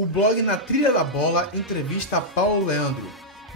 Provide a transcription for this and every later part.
O blog Na Trilha da Bola entrevista Paulo Leandro,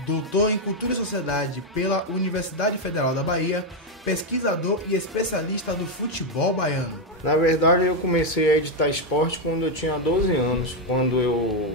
doutor em Cultura e Sociedade pela Universidade Federal da Bahia, pesquisador e especialista do futebol baiano. Na verdade, eu comecei a editar esporte quando eu tinha 12 anos, quando eu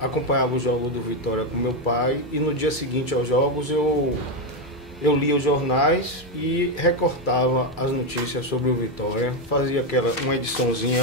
acompanhava os jogos do Vitória com meu pai, e no dia seguinte aos jogos eu lia os jornais e recortava as notícias sobre o Vitória, fazia uma ediçãozinha,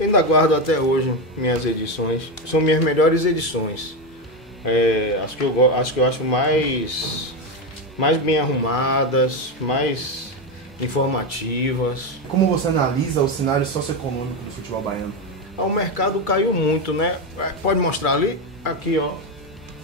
ainda guardo até hoje minhas edições, são minhas melhores edições, acho que eu acho mais bem arrumadas, mais informativas. Como você analisa o cenário socioeconômico do futebol baiano? O mercado caiu muito, né? Pode mostrar ali? Aqui, ó.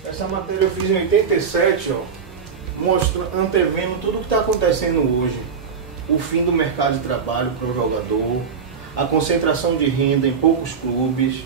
Essa matéria eu fiz em 87, ó. Antevendo tudo o que está acontecendo hoje. O fim do mercado de trabalho para o jogador, a concentração de renda em poucos clubes,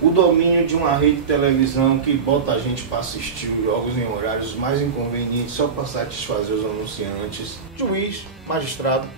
o domínio de uma rede de televisão que bota a gente para assistir os jogos em horários mais inconvenientes só para satisfazer os anunciantes. Juiz, magistrado.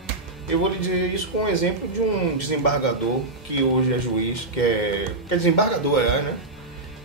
Eu vou lhe dizer isso com o exemplo de um desembargador que hoje é juiz, que é desembargador, né?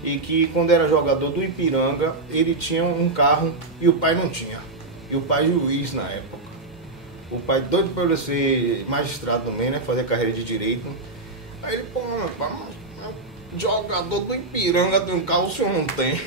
E que quando era jogador do Ipiranga, ele tinha um carro e o pai não tinha. E o pai juiz na época. O pai doido para ele ser magistrado também, né? Fazer carreira de direito. Aí ele, pô, meu pai, jogador do Ipiranga tem um carro, o senhor não tem.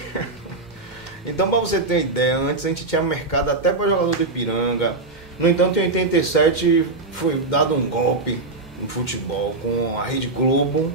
Então, para você ter uma ideia, antes a gente tinha mercado até para jogador do Ipiranga. No entanto, em 87 foi dado um golpe no futebol com a Rede Globo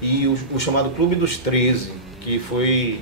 e o chamado Clube dos 13, que foi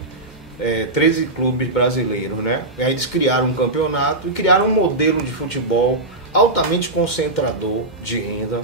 13 clubes brasileiros, né? E aí eles criaram um campeonato e criaram um modelo de futebol altamente concentrador de renda,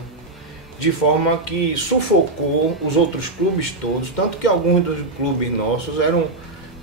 de forma que sufocou os outros clubes todos, tanto que alguns dos clubes nossos eram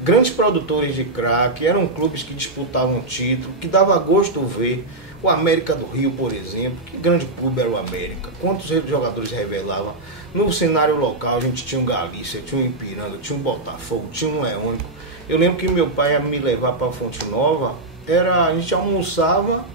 grandes produtores de craque, eram clubes que disputavam título, que dava gosto ver. O América do Rio, por exemplo, que grande clube era o América, quantos jogadores revelavam. No cenário local a gente tinha um Galícia, tinha um Ipiranga, tinha um Botafogo, tinha um Leônico. Eu lembro que meu pai ia me levar para Fonte Nova, a gente almoçava,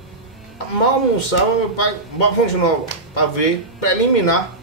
mal almoçava, meu pai, para Fonte Nova, para ver preliminar.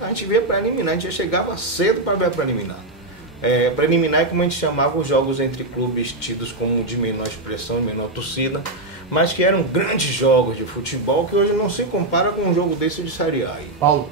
A gente via preliminar, a gente chegava cedo para ver a preliminar. Preliminar é como a gente chamava os jogos entre clubes tidos como de menor expressão e menor torcida, mas que eram grandes jogos de futebol que hoje não se compara com um jogo desse de Série A. Paulo,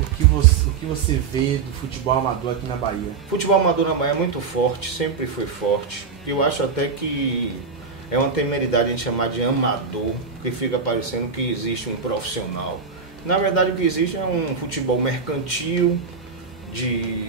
o que você vê do futebol amador aqui na Bahia? Futebol amador na Bahia é muito forte, sempre foi forte. Eu acho até que é uma temeridade a gente chamar de amador, porque fica parecendo que existe um profissional. Na verdade, o que existe é um futebol mercantil, de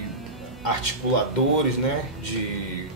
articuladores, né, de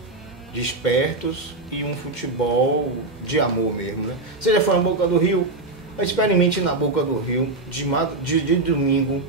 espertos, e um futebol de amor mesmo, né? Você já foi na Boca do Rio? Experimente na Boca do Rio de domingo,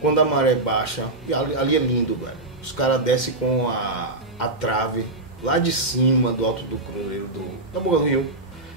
quando a maré baixa, e ali é lindo, velho. Os caras descem com a trave lá de cima do alto do cruzeiro da Boca do Rio.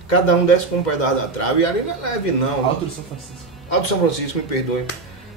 Cada um desce com um pedaço da trave, e ali não é leve não. Alto do São Francisco. Alto do São Francisco, me perdoe.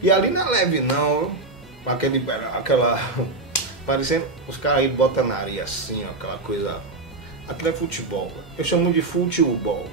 E ali não é leve não, aquela parecendo, os caras aí botam na areia assim, ó, aquela coisa. Aquilo é futebol. Eu chamo de futebol,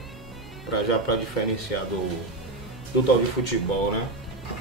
para diferenciar do tal de futebol, né?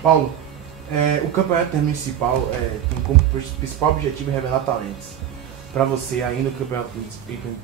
Paulo, o campeonato intermunicipal tem como principal objetivo revelar talentos. Para você, ainda o campeonato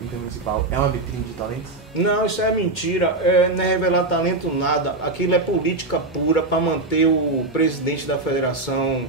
intermunicipal é uma vitrine de talentos? Não, isso é mentira. Não é revelar talento nada. Aquilo é política pura para manter o presidente da federação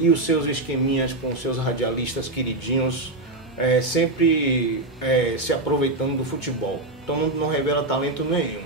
e os seus esqueminhas com os seus radialistas queridinhos sempre se aproveitando do futebol. Então não revela talento nenhum.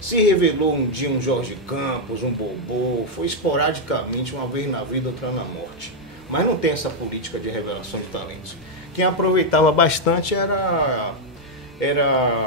Se revelou um dia um Jorge Campos, um Bobô, foi esporadicamente, uma vez na vida, outra na morte. Mas não tem essa política de revelação de talentos. Quem aproveitava bastante era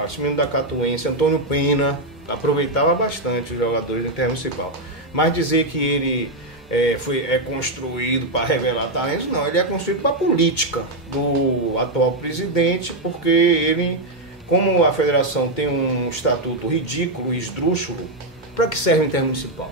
esse menino da Catuense, Antônio Pena, aproveitava bastante os jogadores do intermunicipal. Mas dizer que ele é construído para revelar talentos, não, ele é construído para a política do atual presidente, porque ele, como a federação tem um estatuto ridículo e esdrúxulo, para que serve o intermunicipal?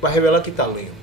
Para revelar que talento?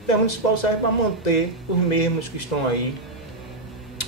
O intermunicipal serve para manter os mesmos que estão aí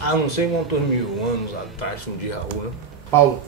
há não sei quantos mil anos atrás, como diz Raul, né? Paulo,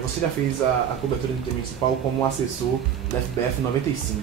você já fez a cobertura do intermunicipal como assessor da FBF 95.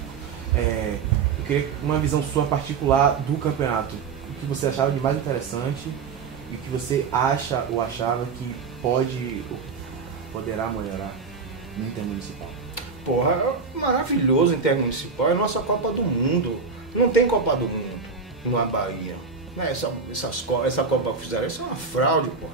queria uma visão sua particular do campeonato. O que você achava de mais interessante e o que você acha ou achava que poderá melhorar no Intermunicipal. Porra, é maravilhoso o Intermunicipal, é a nossa Copa do Mundo. Não tem Copa do Mundo na Bahia. Né? Essa Copa que fizeram, isso é uma fraude, porra.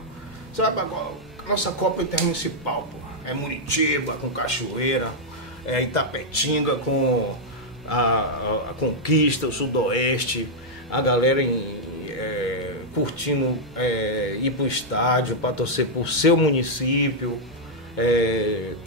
Sabe, a nossa Copa Intermunicipal, porra, é Muritiba com Cachoeira, é Itapetinga com a Conquista, o Sudoeste, a galera curtindo ir pro estádio para torcer por seu município,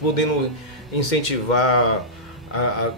podendo incentivar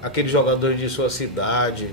aqueles jogadores de sua cidade.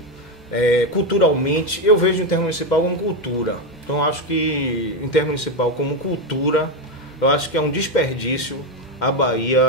Culturalmente, eu vejo o Intermunicipal como cultura. Então, acho que Intermunicipal como cultura, eu acho que é um desperdício a Bahia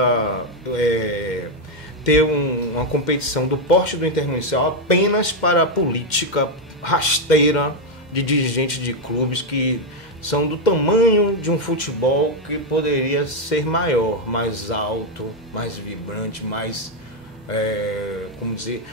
ter uma competição do porte do Intermunicipal apenas para a política rasteira de dirigentes de clubes que são do tamanho de um futebol que poderia ser maior, mais alto, mais vibrante, mais,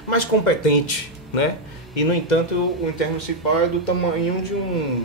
mais competente, né? E, no entanto, o Intermunicipal é do tamanho de um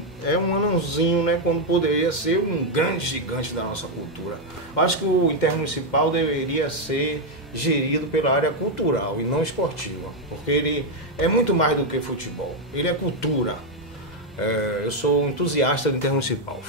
anãozinho, né? Quando poderia ser um grande gigante da nossa cultura. Acho que o Intermunicipal deveria ser gerido pela área cultural e não esportiva, porque ele é muito mais do que futebol, ele é cultura. Eu sou um entusiasta do Intermunicipal.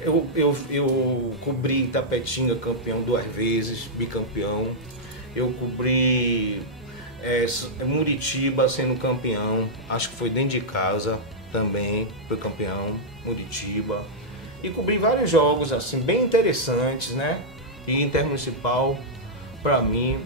Eu cobri Itapetinga campeão 2 vezes, bicampeão. Eu cobri Muritiba sendo campeão, acho que foi dentro de casa também, foi campeão, Muritiba. E cobri vários jogos assim, bem interessantes, né? E Intermunicipal, pra mim,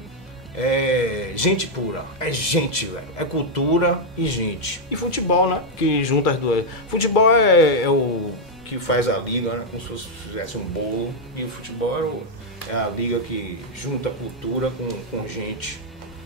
é gente pura, é gente, velho. É cultura e gente. E futebol, né? Que junta as duas. Futebol é o que faz a liga, né? Como se fizesse um bolo. E o futebol é a liga que junta cultura com gente.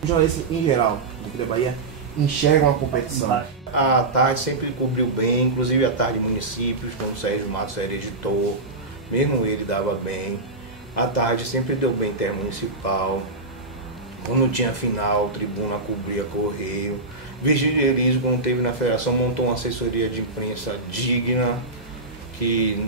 Os jornalistas, em geral, do da Bahia, enxergam a competição. A Tarde sempre cobriu bem, inclusive a Tarde Municípios, quando o Sérgio Matos era editor, mesmo ele dava bem. A Tarde sempre deu bem Intermunicipal. Quando tinha final, Tribuna cobria Correio. Virgílio Elísio, quando teve na federação, montou uma assessoria de imprensa digna, que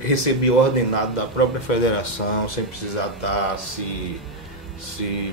recebia ordenado da própria federação, sem precisar estar se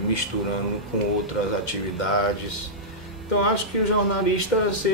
misturando com outras atividades. Então acho que os jornalistas,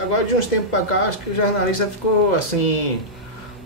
agora de uns tempos para cá, acho que o jornalista ficou assim,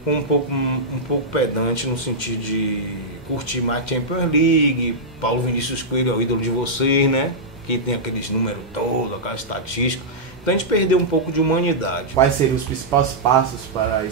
um pouco pedante no sentido de curtir mais Champions League. Paulo Vinícius Coelho é o ídolo de vocês, né? Que tem aqueles números todos, aquela estatística. Então a gente perdeu um pouco de humanidade. Quais seriam os principais passos para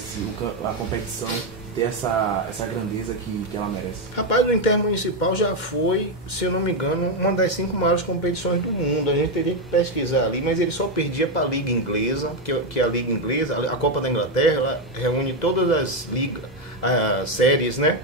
a competição ter essa grandeza que ela merece? Rapaz, o Intermunicipal já foi, se eu não me engano, uma das 5 maiores competições do mundo. A gente teria que pesquisar ali, mas ele só perdia para a Liga Inglesa, que a Liga Inglesa, a Copa da Inglaterra, ela reúne todas as ligas, as séries, né?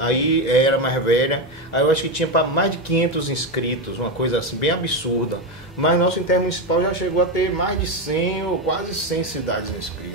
Aí era mais velha. Aí eu acho que tinha para mais de 500 inscritos, uma coisa assim, bem absurda. Mas nosso Intermunicipal já chegou a ter mais de 100 ou quase 100 cidades inscritas.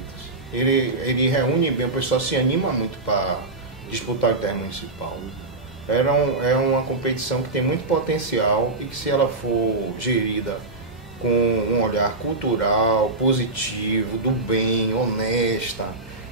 Ele reúne bem, o pessoal se anima muito para disputar o Intermunicipal. É uma competição que tem muito potencial e que, se ela for gerida com um olhar cultural, positivo, do bem, honesta,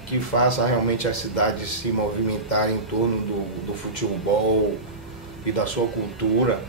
que faça realmente as cidades se movimentarem em torno do futebol e da sua cultura,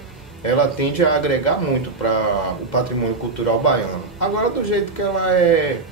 ela tende a agregar muito para o patrimônio cultural baiano. Agora, do jeito que ela é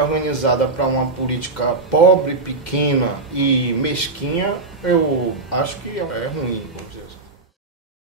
organizada para uma política pobre, pequena e mesquinha, eu acho que é ruim, vamos dizer assim.